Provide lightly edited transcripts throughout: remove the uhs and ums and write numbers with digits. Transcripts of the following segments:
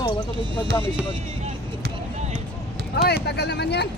mo, 125 lang, may sunod. Hoy, tagal naman yan.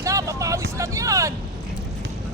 Ina, papawis lang yan.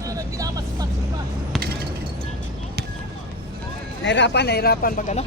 Hindi na masipat pa. Nahirapan pag ano.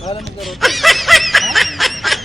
Para mag-garot. Wala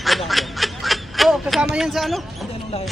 ka ba? Oo, kasama yan sa ano. Hindi, anong laki?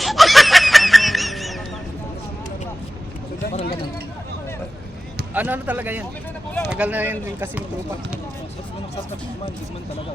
Parang ganun. Ano talaga yan. Tagal na yan din kasi yung trupa. Gizman talaga.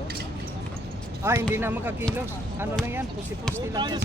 Ah, hindi na makakilos. Ano lang yan, pusi-pusi lang yan.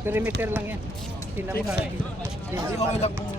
Perimeter lang yan. Hindi na makakilos. Hindi okay lang kung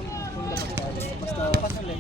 dapat tayo.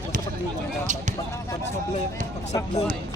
Basta pagligo na dapat. Pag-sablay.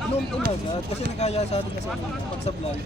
Una agad. Kasi nagkaya sa atin kasi pag-sablay.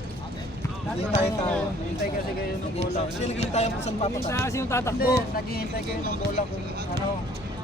Naghihintay tayo. Naghihintay kasi kayo ng bola. Kasi naghihintay kung saan papatay. Kasi yung tatakbo. Naghihintay kayo ng bola kung ano,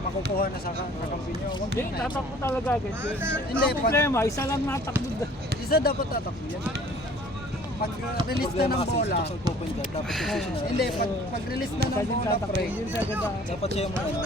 makukuha na sa kampi nyo. Hindi, tatakbo talaga agad. Hindi, Ang problema, isa lang natakbo. Isa dapat tatakbo yan. Pag-release na ng bola, Dapat position. hindi, pag-release na ng bola, pre, Dapat siya yung ano.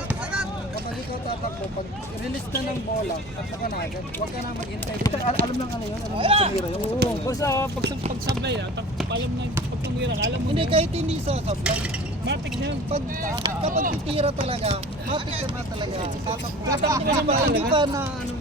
kapag ikaw tatakbo, pag-release na ng bola, takta ka na agad. Huwag ka na maghintay. Alam lang ano yun. Alam lang tumira yun. Oo, basta pag-sablay alam na pag tumirang, alam mo Hindi, na. kahit hindi sa sablay. Matik na yun. Kapag titira talaga, matik ka na talaga. Tatakbo. Tatakbo ka naman Hindi talaga. pa na ano.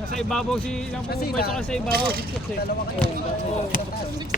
Nasa ibabaw ilang pumapwesto ka sa ibabaw si Chooks eh. Dalawa kayo.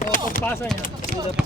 Oo, pagpasa niya. Hindi dapat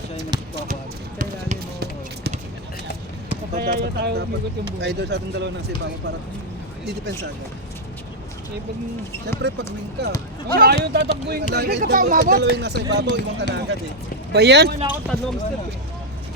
siya yung nagpapahan. Sa ilalim mo. Kaya yan tayo umigot yung buhay. Idol sa ating dalawa ng sipa para didepensa agad. Eh, pag... Siyempre pag wing ka, Ayaw tatakbuhin ko. dalawa yung nasa ibabaw, ibang ka na agad eh. Bayan? Wala ako talong step eh.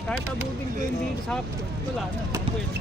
Kahit abutin ko hindi sa hapon, wala na. Pwede.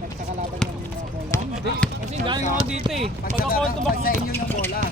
Nagkakalaban yung bola. Hindi, kasi galing ako dito eh. Pag ako Pag tumakbo, sa inyo yung bola.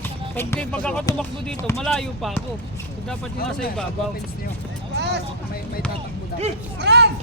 pag ako tumakbo dito, malayo pa ako. So, dapat yung nasa ibabaw. Offense nyo. May tatakbo dapat.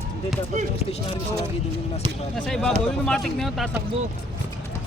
Hindi, dapat yung stationary sa lagi doon yung nasa ibabaw. Nasa ibabaw, yung matik na yun, tatakbo.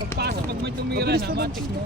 Pagpasa, pag may tumira na, matik na.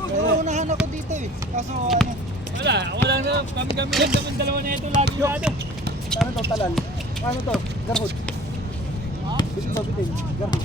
Pero unahan ako dito eh. Kaso ano, Wala na. Kami lang naman dalawa na ito, lagi na ano. Ano to, talal? Ano to? Garhood. Bitin ba bitin? Garhood.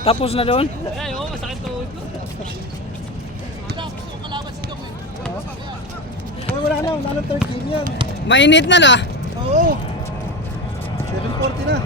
tapos na doon? Ay, oo, masakit to. Wala na, third game yan. Mainit na na. Oo. 7:40 na.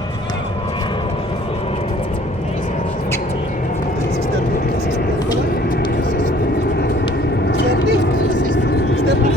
6:30.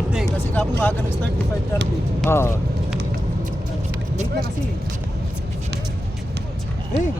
Hindi, kasi kapag maaga nag-start, 5:30. Oo. Late na kasi. Eh,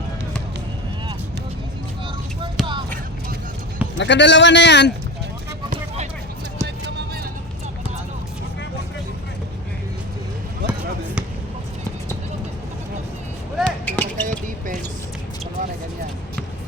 Nakadalawa na yan. Pag kayo defense, kunwari ganyan.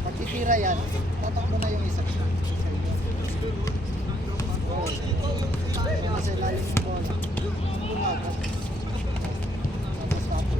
Pag titira yan, tatakbo na yung isa. Kasi lalim yung bola. Bumagat. Tapos tapos.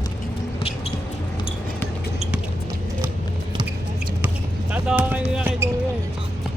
Tatawa kayo nila kay Kuya eh.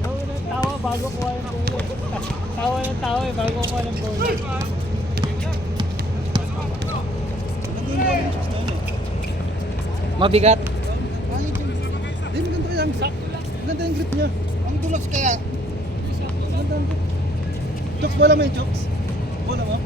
Tawa ng tawa bago kuha ng bola. Tawa ng tawa eh, bago kuha ng bola. Mabigat. Hindi, maganda yan. Sakto lang. Maganda yung grip niya. Ang dulas kaya. Maganda yung grip. Chokes, bola mo yung chokes. Bola mo.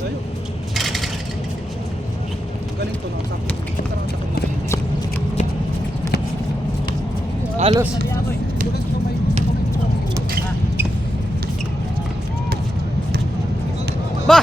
Layo. Galing to, sakto. Tarang sakit mo. Halos. Bah!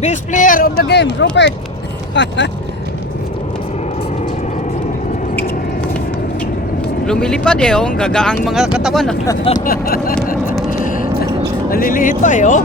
Best player of the game, Rupert. Lumilipad eh, oh, ang gagaang mga katawan. Naliliit pa eh, oh.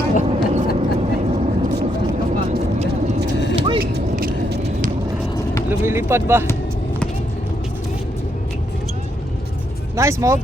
Lumilipad ba? Nice move.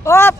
Up!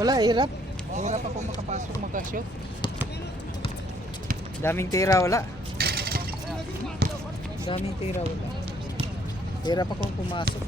Wala, hirap. Hirap ako makapasok, makashoot. Daming tira, wala. Daming tira, wala. Hirap ako pumasok.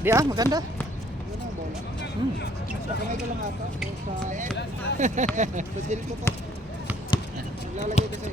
Di maganda. Kamay ko lang ata. Sa gel ko to. Lalagay ko sa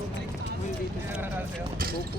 oil dito sa buko.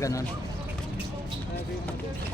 Ganun. Lagay mo dito.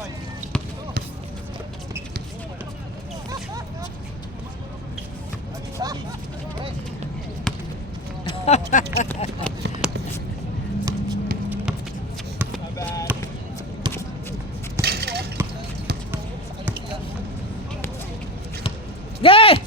Gay!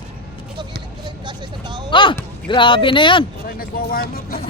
Grabe na yan. Parang nagwa-warm up lang.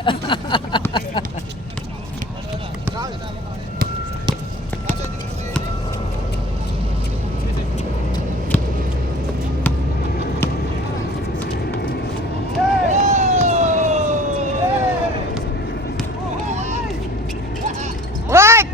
Right!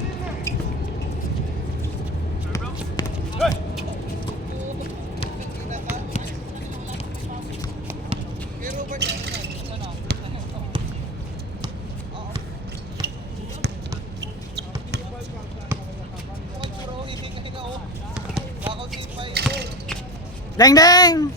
Deng deng.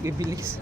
Bibilis.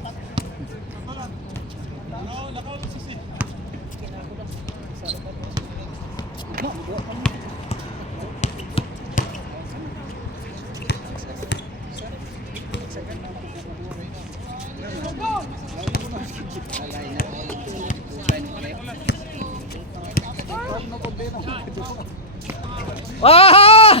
Wah!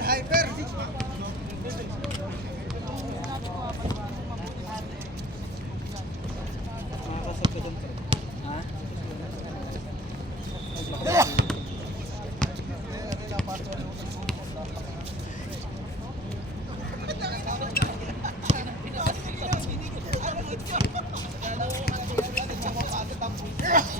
Hyper.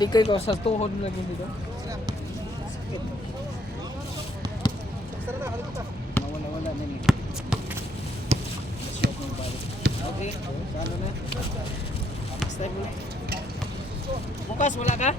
Di kayo sa tuhod lagi dito. Nawala-wala na niya. Okay, kano na? Next time ulit. Bukas wala ka?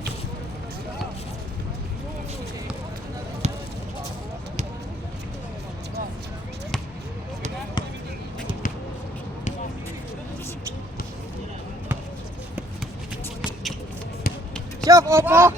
Show! Chok, off mo.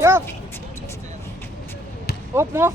Chok. Off mo.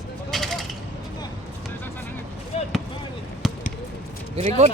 Very good.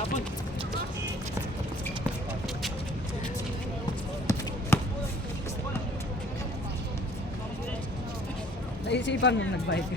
Naisipan mo nag-bike.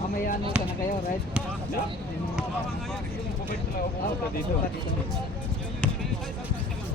Mamaya ano ka na kayo, right?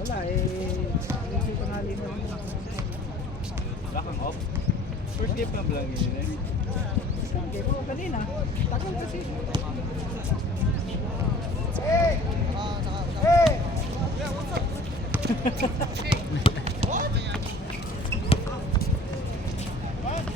Wala hindi tanghali na. Wala kang off? First game na lang yun eh. Okay po kanina. Tagal kasi.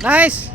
Nice.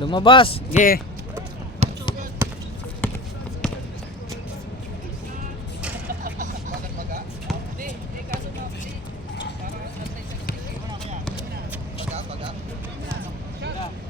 Lumabas. Okay.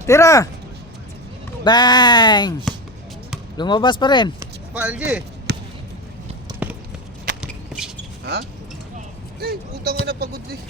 Tira. Bang. Lumabas pa rin. Palji. Ha? Utang ko na pagod eh.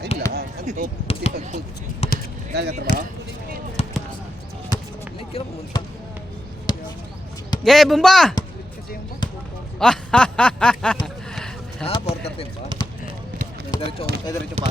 Ayun lang. Antok. Hindi pagod. Galing ka trabaho? Hindi kira pumunta. Okay, bomba. Kasi yung ba? Border team ba? Diretso pa.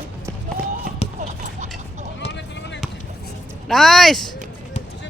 Nice.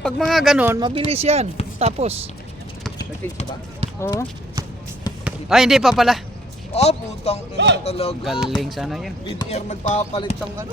Pag mga ganon, mabilis yan. Tapos. Nag-change ka ba? Oo. Ay, hindi pa pala. Oh, putang ina talaga. Galing sana yan. Mid-air magpapalit ng ano.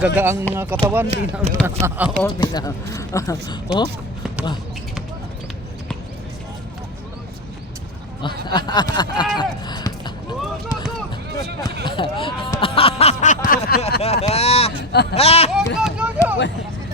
Gagaang mga katawan. Di na. Oo, di na. Oh. Ah.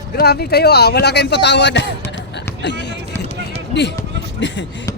Grabe kayo wala kayong patawad.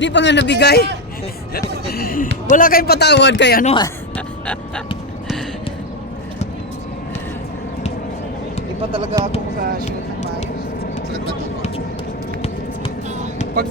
di pa nga nabigay. Wala kayong patawad kay ano Di pa talaga ako maka-shoot ng maayos. Pag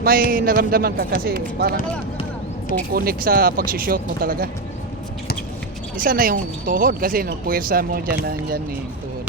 may naramdaman ka kasi parang kukunik sa pag-shoot mo talaga. Isa na yung tuhod kasi no puwersa mo diyan nandiyan ni tuhod.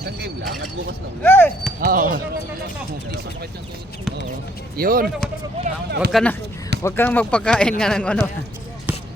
Isang game lang at bukas na ulit. Oo. Oo. Yun. Wag kang magpakain nga ng ano.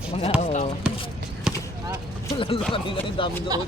Mga oo. Lalo kanina yung dami doon.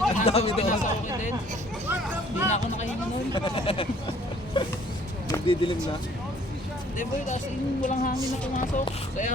Ang dami doon. Hindi na ako nakahinga nun. Nagdidilim na. Hindi boy, tapos walang hangin na pumasok. Kaya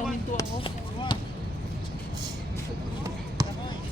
huminto ako.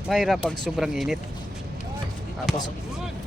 Mahirap pag sobrang init. Tapos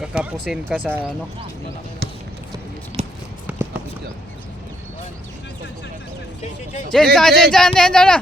kakapusin ka sa ano. Chen na.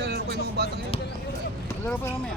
Lalo pa yung mga batang yun. Lalo pa yung mamaya.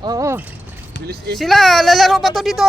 Oo. Bilis eh. Sila lalaro pa to dito.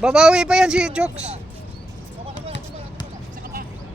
Babawi pa yan si Jokes.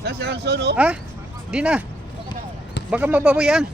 Nasa Also no? Ha? Di na. Baka mabawian.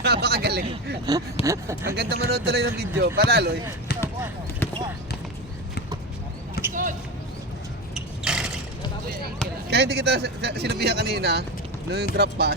Napakagaling. Ang ganda manood tuloy ng video. Panalo eh. Kaya hindi kita sinabihan kanina no yung drop pass.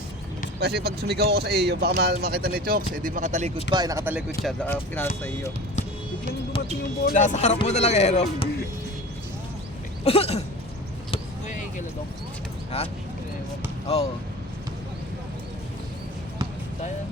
Kasi pag sumigaw ako sa iyo, baka makita ni Chokes, eh di makatalikod pa, eh nakatalikod siya, pinasa sa iyo. Biglang dumating yung bola. Nasa harap mo talaga, Hero. Kuya, ikila dong. Ha? Oo. Tayo.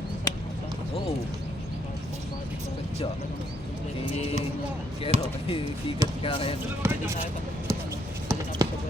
Oo. Kadya. Kero, sigat ka kaya. Pwede na ito. Pwede na ito.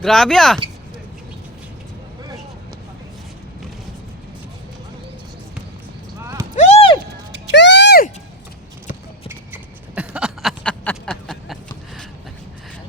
Grabe ah.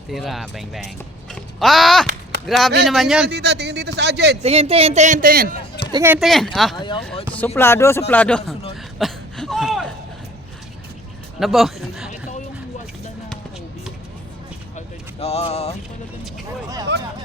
Tira, bang bang. Ah! Grabe naman yan. Tingin dito sa agent. Tingin. Tingin. Ah. Ayaw. Oh, ito Suplado. Nabaw. Nakita ko yung Wazda na OB. Oo.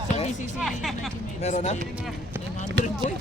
Sa DCC 90 Meron na? 900 boy.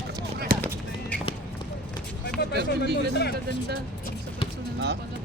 Pero hindi ganun kaganda. Sa personal Ha? pala.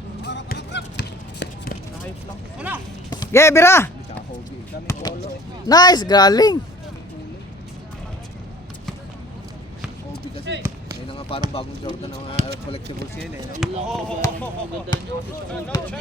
Nakahip lang. Ge, bira. Kami polo. Nice, galing. OB kasi. Ayun na nga parang bagong Jordan ng collectibles yun eh. No? Yun lang ang kagandaan niya kasi sa OB.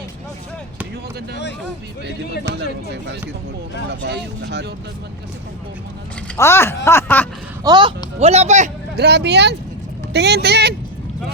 Yun yung kagandaan ng OB. Pwede magbalaro kay basketball, panglaba, Eh yung lahat. Jordan 1 kasi pang forma na lang. Ah! Oh, wala pa eh. Grabe yan. Tingin.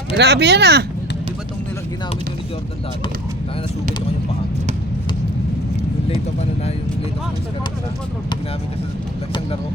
Grabe yan ah. Di ba itong ginamit yun ni Jordan dati? Kaya nasugod ko yung paa. Yung late of ano na, yung late of ano na. Ginamit niya sa laksang laro.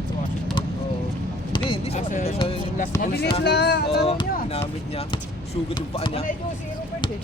Oo. Hindi sa yung last Mabilis na, Oo, ano niya? ginamit niya. Sugod yung paa niya. Si Robert eh.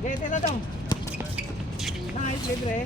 Gete na daw. Nice, libre.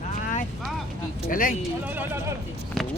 Nice. Galing.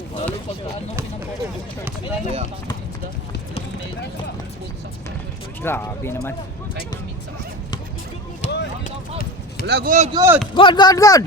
Lalo pagka ano pinapakita mo shorts Kaya. yung medyo full socks na shorts. Grabe naman. Kahit na mid socks. Wala, good! Good.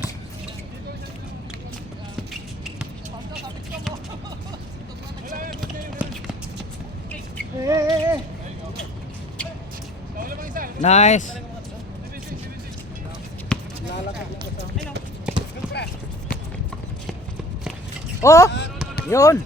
Nice. Oh, yun.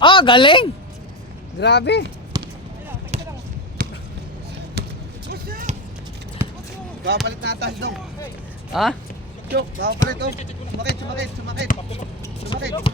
Ah, galing. Grabe. Kapalit na atas daw. Ha? Chok, kapalit oh. Sumakit.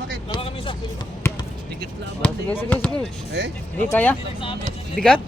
Tigit laban. Sige. Eh? Hindi kaya? Bigat?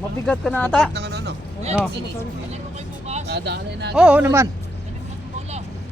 Mabigat ka na ata. Ng ano? No. Nadalay natin. Oo naman.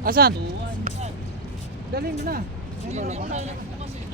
Asan? 2-1. Galing mo na.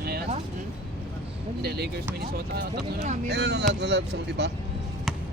Ngayon? Hindi, Lakers, Minnesota. Tatlo lang. Eh, nalaro sa iba?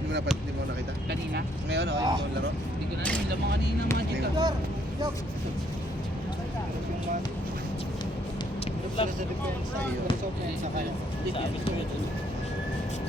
Hindi mo nakita? Kanina. Ngayon, yung laro. Hindi ko na alam. Lamang kanina Magic ah.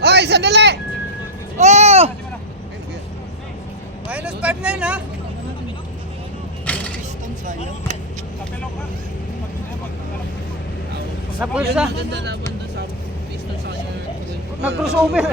Ay, sandali! Oh! Minus 5 na yun ha? Piston sayang. Napulsa. Maganda laban doon sa Pistons sa kanya. Nag-crossover.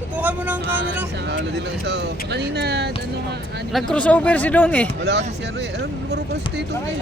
Tutukan mo na ang camera. Nalo din ng isa oh. Kanina, ano nga, anim Nag-crossover si Dong eh. Wala kasi si ano eh. Ano, lumaro pa si Tito eh.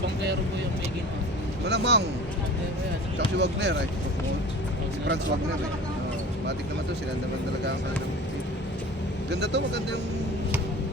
Bangkero po yung may ginawa. Malamang. Pero yan. Tsaka si Wagner eh. Si Franz Wagner eh. Matik naman to. Sila naman talaga ang kanilang Tito. Ganda to. Maganda yung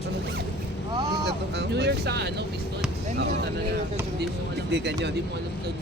ano to. Tingnan to. Ano, New York sa ano, Pistons. Oo. Talaga, hindi mo alam. Dikdikan yun. Hindi mo alam kung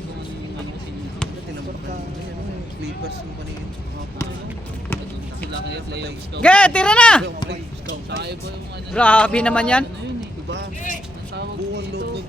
ano sino. Tingnan mo pa. Ayan oh. Clippers mo kanina. Sila kaya playoffs daw. Ge, tira na! Saka iba yung ano. Grabe naman yan. Ano yun eh. Diba? Ang tawag Buong dito. loob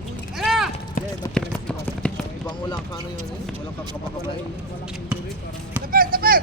ng ibang walang kano yun eh. Walang kakapakapay. Tapet!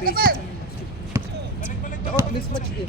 Ako, mismatch eh.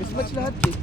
Mismatch lahat eh.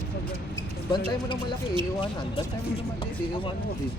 Bantay mo ng malaki, iiwanan. Bantay mo ng maliit, iiwanan mo eh.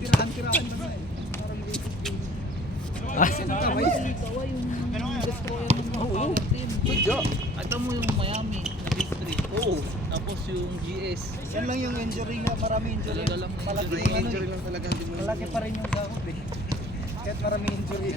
Tirahan mo na eh. Ah, Tawa yung destroyer ng mga power team. Sadya. Ito mo yung Miami na Big 3. Oo. Tapos yung GS. Yan lang yung injury nga, marami injury. Talaga lang Malaki injury. yung ano Injury lang talaga. Hindi mo Malaki pa rin yung sahod eh. Kahit marami injury.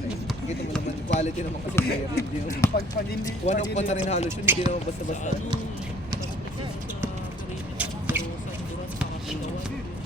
Kita mo naman, quality naman kasi player. Hindi mo. Pag hindi, One of one na rin halos yun, hindi naman basta-basta. Ano?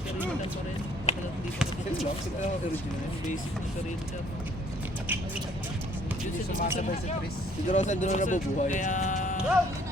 Perimeter pa rin. Talagang hindi pa rin. Sino lang? Sino lang ang original? Yung basic na perimeter. sumasabay si Chris. Si Duracell doon na nabubuhay. Kaya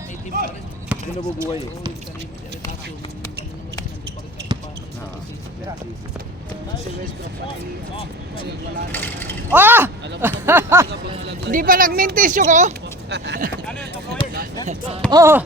may team pa rin. Doon nabubuhay eh. Oo, yung sarili niya. Kaso, ano naman yun, nandun pa rin sa Si Westbrook pati kasi wala na. Ah! Alam mo na talaga pag nalaglag. Hindi pa nag-mintis yung ko. Oo.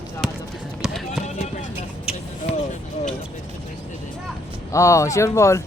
Oh, sure ball.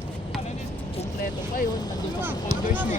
Kompleto pa yun, nandun pa sa folders mo.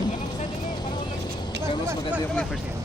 Kaya mas maganda yung Clippers ngayon.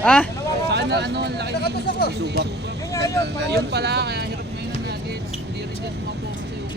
Ah, Sana ano, ang laki ng Subak. yun pala, kaya hirap ngayon ang Nuggets. Hindi rin dyan makuha sa UK.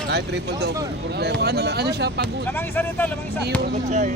Kahit triple-double, yung problema Oo, ano, wala. ano siya, pagod. Hindi yung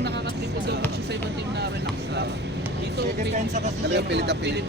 nakaka-triple-double siya sa ibang team na relax lang. Dito, Talagang pilit na pilit.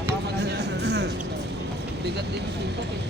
bigat din ang sukat eh.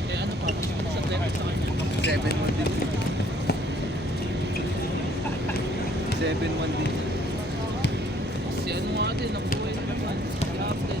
Kaya ano pa, sa credit sa kanya. 7-1 din. 7-1 din. Si ano nga din, nabuhay naman. Si Abdel.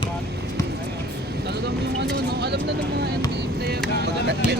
Talagang yung ano, no, alam na ng mga NBA player na yun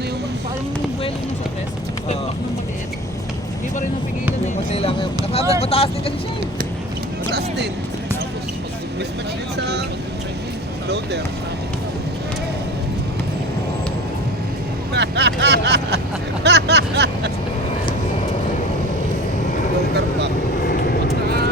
na yung parang yung buwelo mo sa test. Step back ng maliit. Hindi pa rin napigilan na yun. Mas kailangan. Mataas din kasi siya eh. Mataas din. Mismatch din sa floater. Floater pa.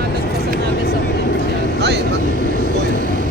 Nagpasan natin sa team siya. Ay, boy.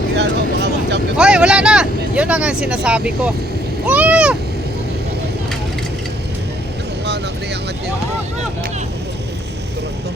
Kaya ano, baka mag-champion. oy, wala na. Yun ang sinasabi ko. Oh! Ano nga, nakriyangan din. Toronto.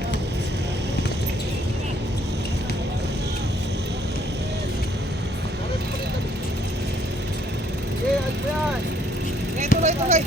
Tuloy.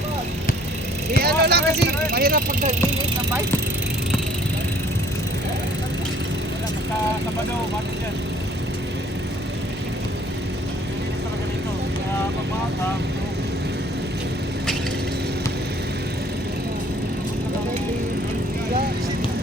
Ano lang kasi mahirap pag nag-limit na bike. Sabado, bakit yan? Talaga dito. Kaya pagmaka.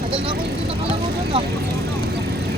Tagal na ako hindi nakalangon na.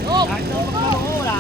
Oh! Kahit na maglaro, wala.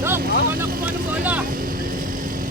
Dok, ako na kung anong bola.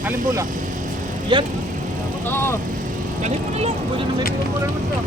Alin bola? Yan? Oo. Ganito na lang. Pwede na may bola naman siya.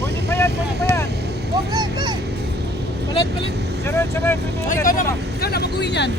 Pwede pa yan. Palit. Siret. Ay, ikaw na mag-uwi niyan.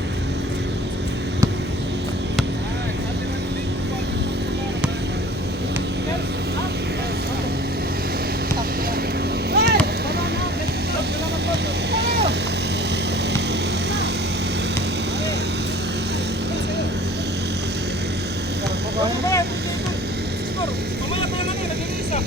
Mamaya pa naman nag-iisa.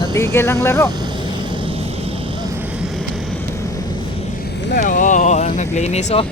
Natigil ang laro. Wala, naglinis oh.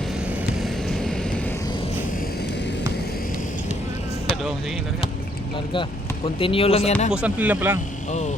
Sige, larga. Larga. Continue lang yan ha. Post until lang pa lang. Oo.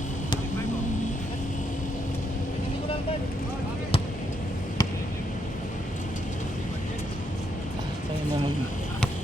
Kaya mo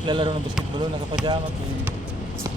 maglalaro ng basketball, nakapajama po.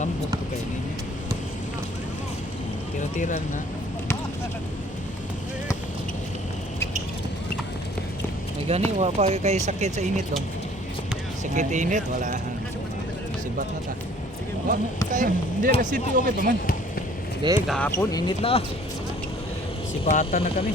Lambot ko kayo ninyo. Tira-tira na. May gani, wala pa kayo sakit sa init doon. Sakit init, wala. Sibat na ta. Hindi, alas city okay pa man. Hindi, kahapon, init na. Sibatan na kami.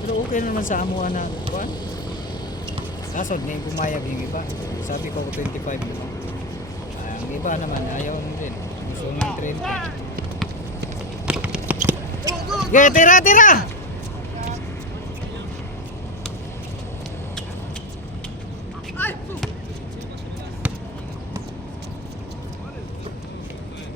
Pero okay naman sa amuan na kuan. Kaso may pumayag yung iba. Sabi ko 25 diba? Ang iba naman ayaw mo din. Gusto ng 30. Okay, tira!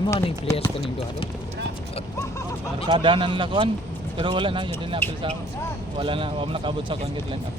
Imo ano yung players kaning duha do? Markadanan lang kuan. Pero wala na, yun din na-appeal sa ako. Wala na, wala nakaabot sa kuan deadline up.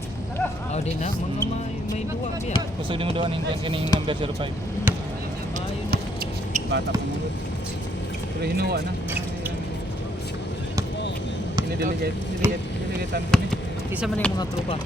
Di na, mga may duwa biya. Gusto din mo doon yung kining number 05. Ayun na. Bata pa mo. Pero hinuwa na. Ini-delegate ko ni. Isa man yung mga tropa.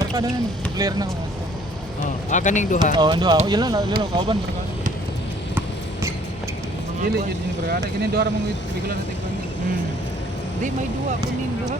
Markadanan, player na ako. Kaning duha. Ando ako. Yun lang, kauban barkada. Dili yun din barkada. Kini duha ra mong regular na tigpan. Di may duwa kuning duha.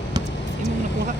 Imong nakuha.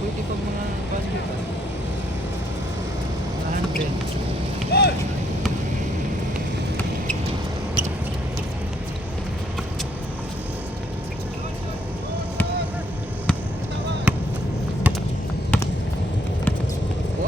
Pwede pa mga budget. 100.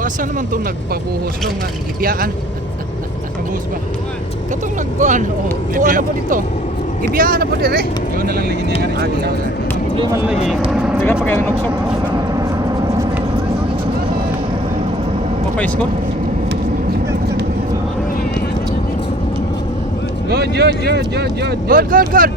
Asa naman itong nagpabuhos nung nga ibiyaan? Kabuhos ba? Katong nagkuhan, kuha na po dito. Ibiyaan na po dire. Yun na lang lagi niya nga rin. yun na. Ang problema lagi, saka pa kayo nagsok. Mapais ko? Good. Good.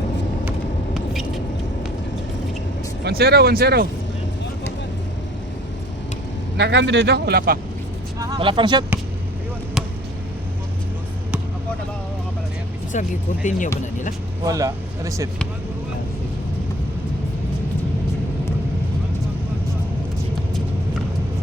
1-0. Nakakampi dito? Wala pa. Wala pang shot. Isa continue ba na nila? Wala. Reset.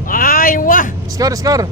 Ay, wah! Score. 4-3.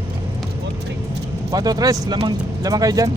Lamang kayo dyan.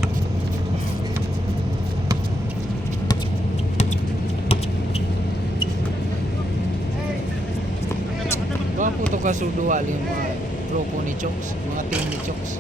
Gwapo to kasuduha yung mga grupo ni Chokes, mga team ni Chokes.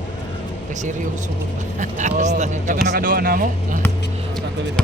Kasi seryoso ko. Basta ni Kato Chokes. nakaduha na mo. Sakto dito.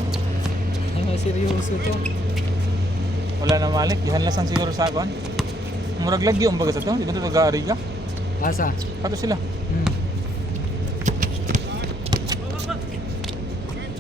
Mga seryoso to. Wala na malik. Ihanlasan siguro sa akin. Murag lagi yung baga sa to. Di ba ito taga-ariga? Asa? Kato sila.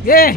Yeah!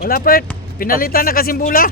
Wala pa. Pinalitan na kasing bula.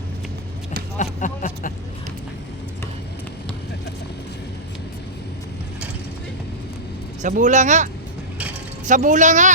Sa bula nga.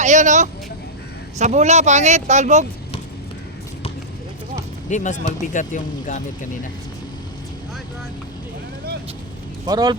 Ayun oh. Sa bula, pangit, talbog. Di, mas magbigat yung gamit kanina. Parol.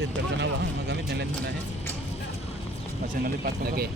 Dito, tanawa. Magamit nila ito na eh. Kasi malipat ko. Lagi.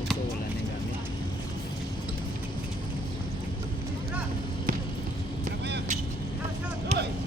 Ito, wala na yung gamit.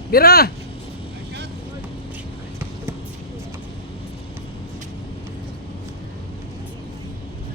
Bira!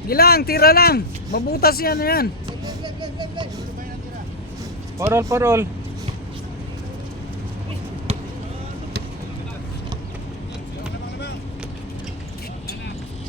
Gilang, tira lang. Mabutas yan. Parol.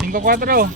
Cinco 4.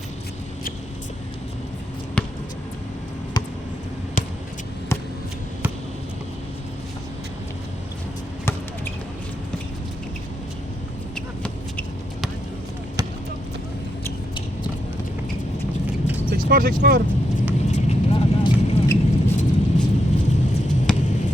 Six four.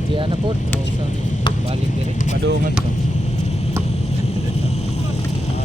Diyan na po. Balik din. Madungan ko.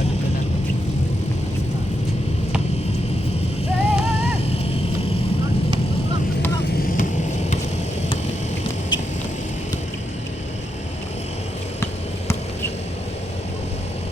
Dito na.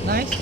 Nice.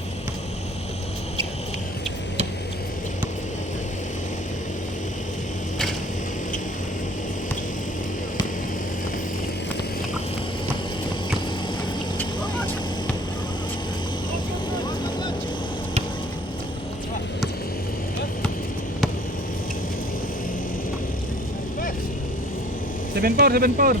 7-4, 7-4.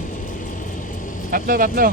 Tatlo, tatlo.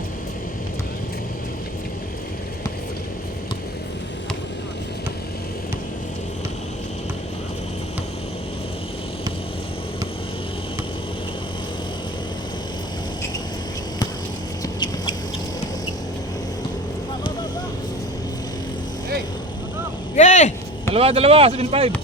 Okay! Dalawa, dalawa, 7-5.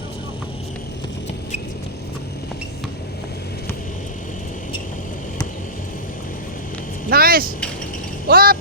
Nice! Whoop!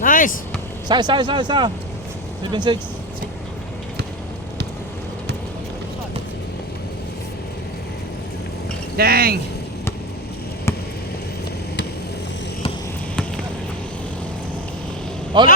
Nice! Isa. 7-6. Dang! All.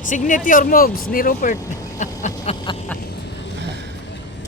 Signature moves ni Rupert.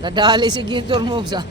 Nadali signature moves ah.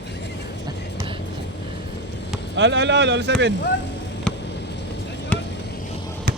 All 7.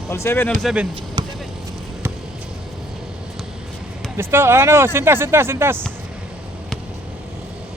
All 7. Listo, ano, sintas.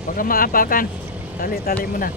Baka maapakan. Tali mo na.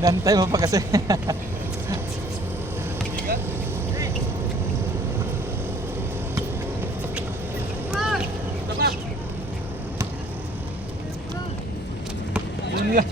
Nantay mo pa kasi. Yun lang.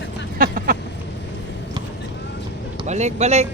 Balik. Balik.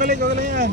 Okay lang yan.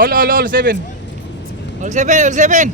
All 7. All seven.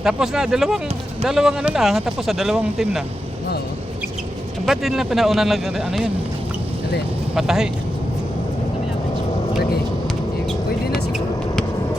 Tapos na, dalawang ano na, tapos sa dalawang team na. Oo. Ba't din na pinaunan lang, ano yun? Dali. Patahi. Lagi. Pwede na siguro.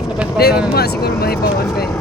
Dapat pa Hindi, huwag mo siguro mahibawan kayo.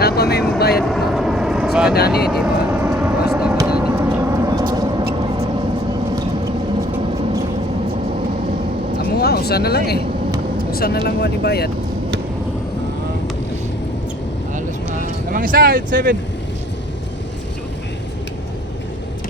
Napa may mabayad mo. Sa Paano? kadani, di ba? Basta kadani. Amo usa na lang eh. Usa na lang wani bayad. Halos Namang isa, 7.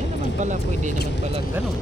Yan naman pala, pwede naman pala ganun.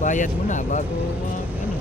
Bayad mo na bago ano.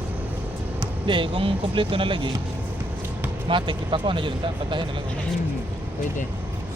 Hindi, kung kompleto na lagi, matik, ipa ko na yun, patahin na lang. Pwede.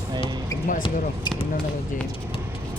Ay, Ugma siguro. Ano na ko, Jay.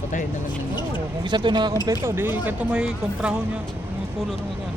Patahin na lang ng oo, kung isa to nakakompleto, di kanto may kontraho niya, may color mo kan.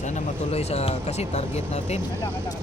sana matuloy sa kasi target natin.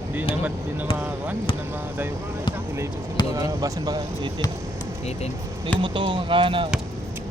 Di na madayo. 11. Basin baka 18. 18. Di mo to kaya na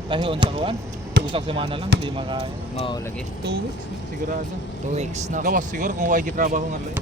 tahion sa kuan. Usak semana lang, di makaya. Mao lagi. 2 weeks, sigurado. 2 weeks na. Gawas siguro kung why gitrabaho nga lang.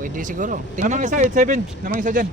Pwede siguro. Namang isa, 8-7. Namang isa dyan.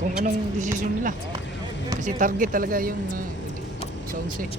Kung anong desisyon nila. Kasi target talaga yung sa 11.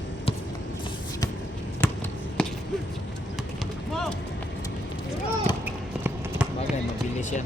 Bagay, mabilis yan.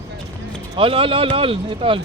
All. Ito all.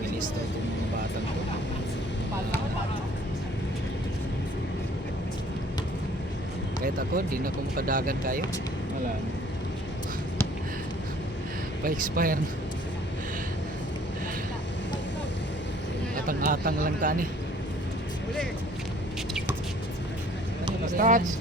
Bilis to itong mga batang to. Kahit ako, di na ako makadagan kayo. Wala. Pa-expire na. Atang-atang lang tani. Stats.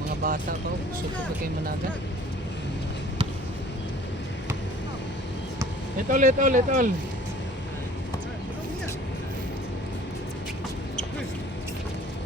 Mga bata pa, gusto ko ba kayo managan? Ito all.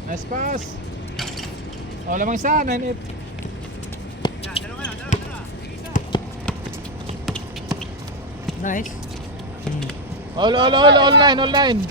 Nice pass. Oh, lamang isa, 9-8. Nice. All nine.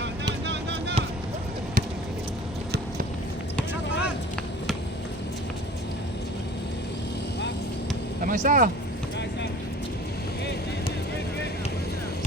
Tama isa.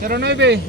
09.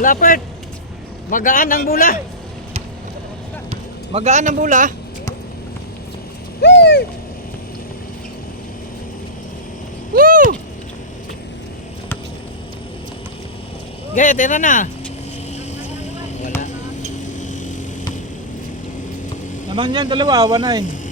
Wala part. Magaan ang bola. Magaan ang bola. Woo! Woo! Gaya, tira na. Wala. Naman yan, dalawa, 19.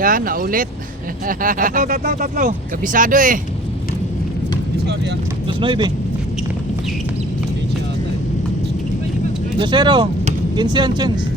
Yan, naulit. Tatlo. Kabisado eh. 29. 2-0. 15 ang chance.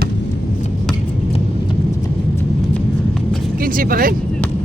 15 pa rin.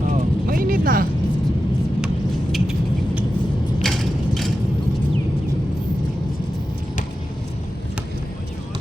Oo. Mainit na.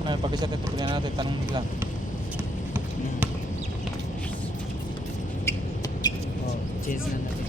Ay, pag-isat ito, pwede natin tanong nila. Oh, chance na natin.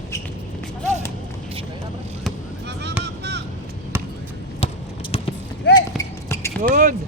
Good.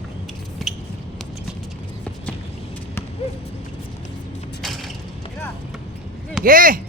Ge!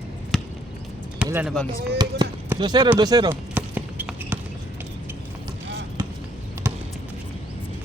Ilan na bang score? 2-0.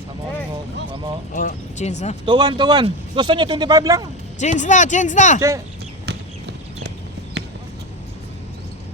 Samo. Oh, chance na. 2-1. Gusto niyo 25 lang? Chance na!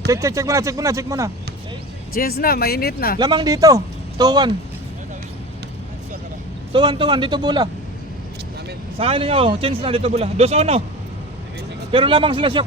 Check muna. Chance na, mainit na. Lamang dito. 2-1. 2-1 dito bola. Sa akin niyo, chance na dito bola. 2-1. Pero lamang sila syok.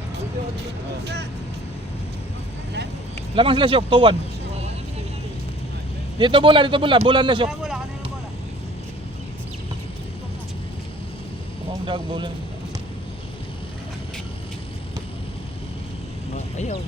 Lamang sila syok 2-1. Dito bola, bola nila syok. Kumang dag bola. Ayaw.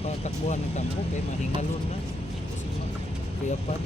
Patakbuhan ng kampo kay mahingalon na. Kuya pa.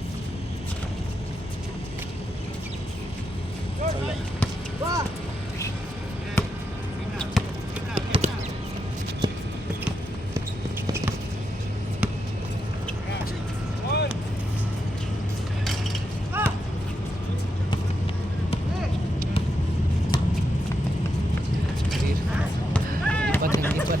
Lipad.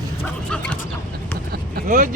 Good.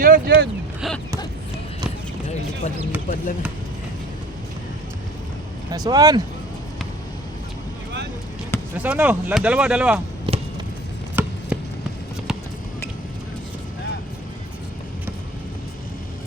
Lipad lang. Nice one. Dalawa.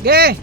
Ge!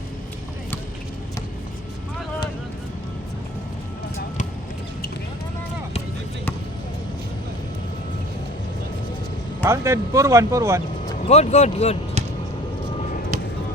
Counted 4-1. Good.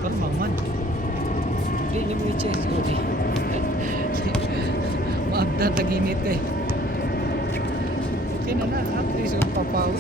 Permang man. Hindi niyo mo i-chance ko di. Maagda taginit kay. Kina na at least yung papawi.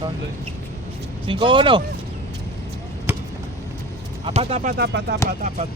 Counted 5-1. Apat.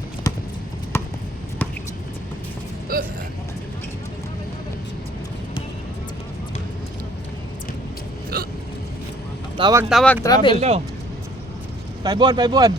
Tawag, travel. daw. 5-1. 5-1.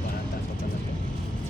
Bata pa talaga.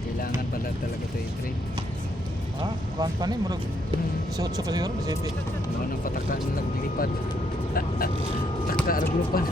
Kailangan pala talaga ito i-train. Kuan pa ni murag 18 pa siguro, 17. Ano nang patakan naglipad. Taka araglupan.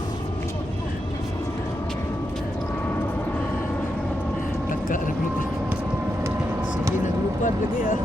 Taka araglupan. Sige naglupad lagi ah.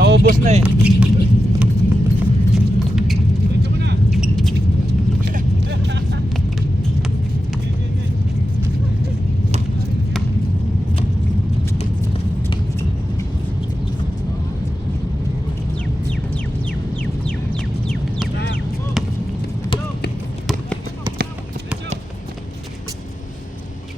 Naubos na eh.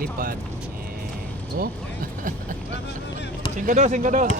Lipad. Oh. 5-2, 5-2.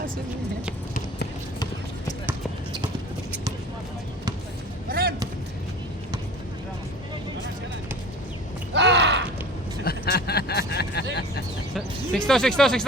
Six to,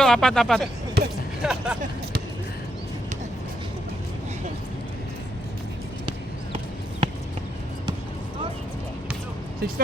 apat.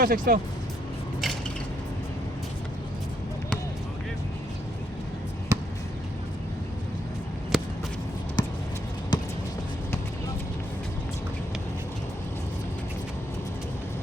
Six to.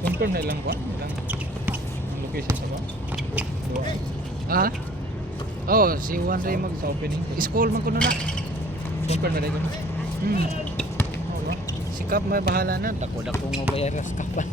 Confirm na ilang kwan? Ilang location sa ba? Dua. Ha? Oh, si Juan Ray mag Sa opening. school man kuno na. Confirm na rin ko. Oo ba? Si Kap may bahala na. Dako-dako mo bayaran sa Kapan.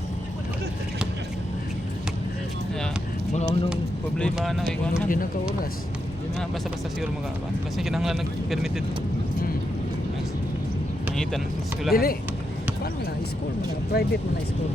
Yeah. Mula nung Problema na kay Kwan. Hindi na ka oras. Di na basta-basta siguro mga ba. Basta kinahanglan nag-permitted. Nangitan sa eskwelahan. Dili. Paano na? School mo na. Private mo na school.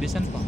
Bisan pa.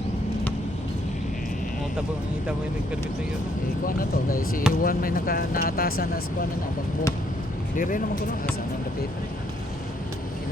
Tabo, ngita mo yung nag-permit na yun. Eh, kuha na to. Kaya si Juan may naatasan na sa kuha na bakbo. Di rin naman ko na. Asa nang dapit.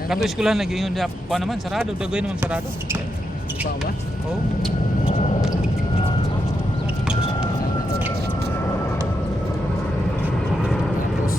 Kato eskwelahan lagi yun. Pa naman, sarado. Dagoy naman sarado. Pa ba? Oo. Tapos.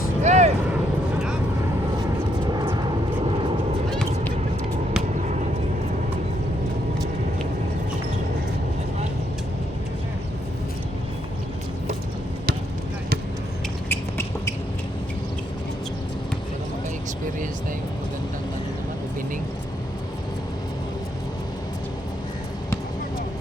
Pero maka-experience na yung magandang ano naman, opening.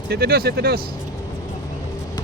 Sete dos.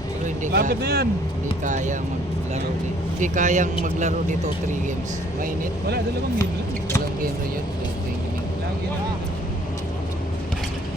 Pero hindi ka, Lapit na yan. hindi kaya maglaro dito. Hindi kayang maglaro dito 3 games. Mainit. Wala, dalawang game lang. Walang game na yun. Lagi na yun.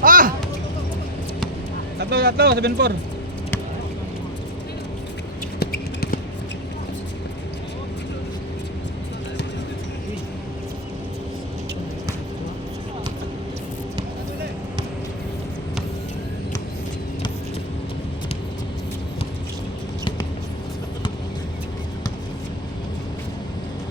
Ah! Tatlo, 7-4.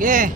Yeah.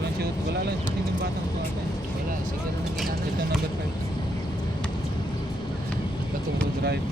Walang shoot. Wala lang shooting ng batang ito ate. Wala, siguro na ginana. Ito number 5. Katubo drive.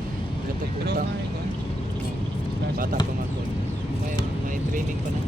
Gato Pero punta. ay, kwan. Bata pa nga po. May training pa na.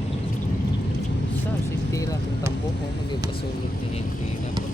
Sa tira kung tambo ko, mag-ipasulod ni tira po.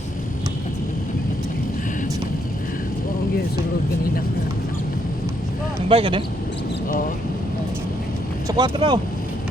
Oo, sulod kanina. Ang bike ka din? Oo. Sa 4 raw.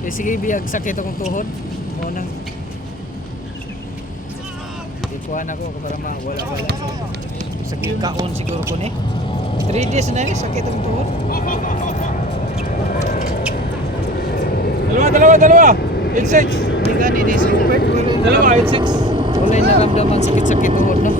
Eh, sige, biyag sakit akong tuhod. Mo nang ikuhan ako para mawala-wala sa kaon siguro ko ni. 3 days na sakit akong tuhod. Dalawa. 8-6. Hindi ka ni super. Dalawa, 8-6. Wala yung naramdaman sakit-sakit tuhod, no?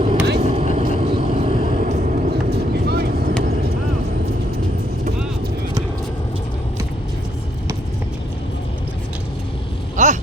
Ah!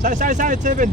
Side, 7.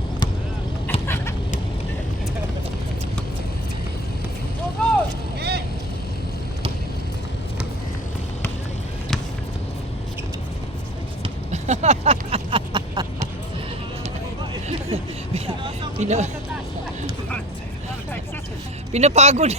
Pinapagod.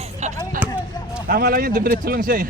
Tama lang yun, diretso lang siya eh.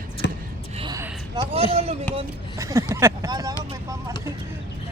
Ako naman lumingon. Akala ko may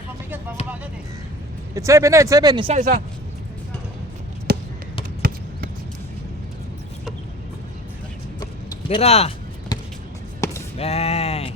pamigat, pamabagat eh. 8-7, isa. Bira. Bang.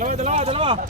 Dalawa.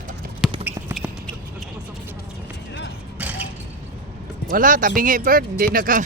Wala, tabingi Bert, hindi na ka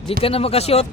hindi ka na makashoot.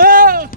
Ah!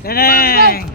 Teneng.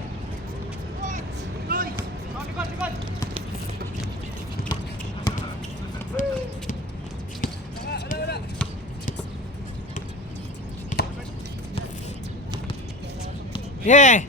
Yeah.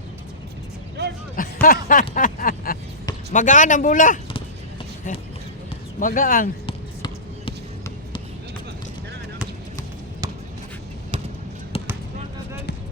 Magaan ang bola. Magaan.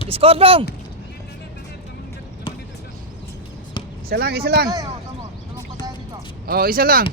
Score dong. Isa lang, isa lang. Oh, isa lang.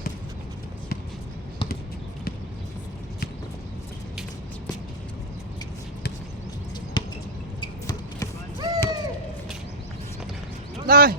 Nay,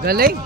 galing.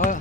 Oh.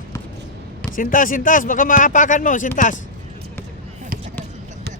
Sintas, sintas, baka maapakan mo, sintas.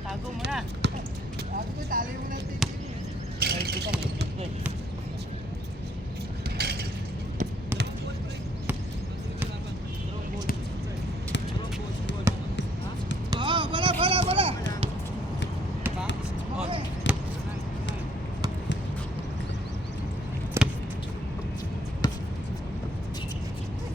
Tago mo na.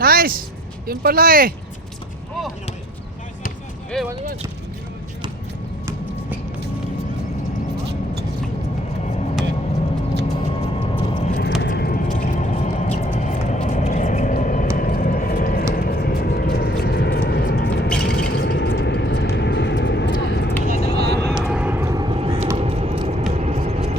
Nice. Yun pala eh. Okay, 1-1.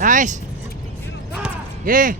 Nice. Yeah.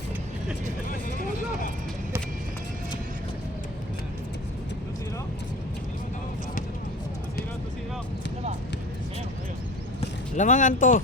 Lamangan to.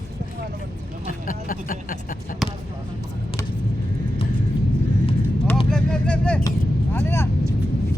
Oh, play. Dali na.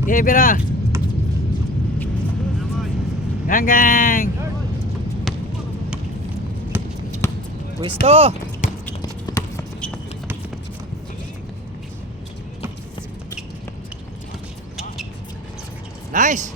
Yeah, bira. Gang. Pwesto. Nice.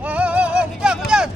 Hujan.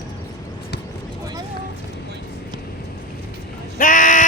Nice.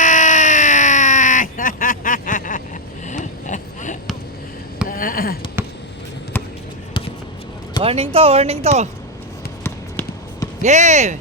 Warning to. Game.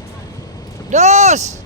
Dos.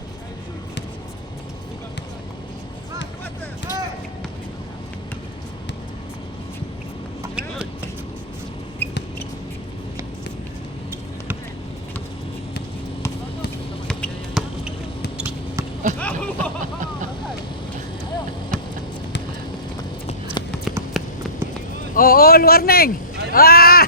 Oh, all warning. Ah!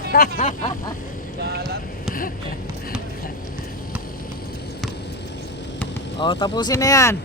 Oh, tapusin na yan.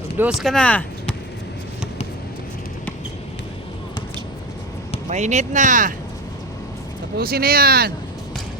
Magdos ka na. Mainit na. Tapusin na yan.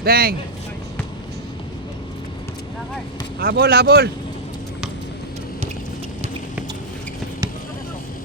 Bang. Habol, habol.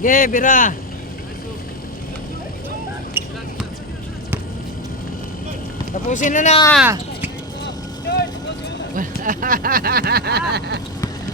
Ge, bira. Tapusin na na.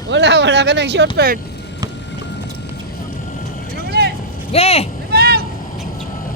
Wala ka ng short bird. Ge.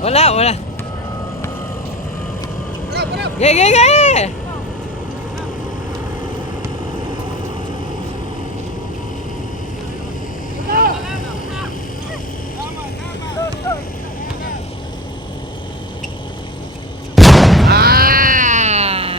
Wala. Ge.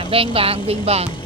Bang bang, bing bang.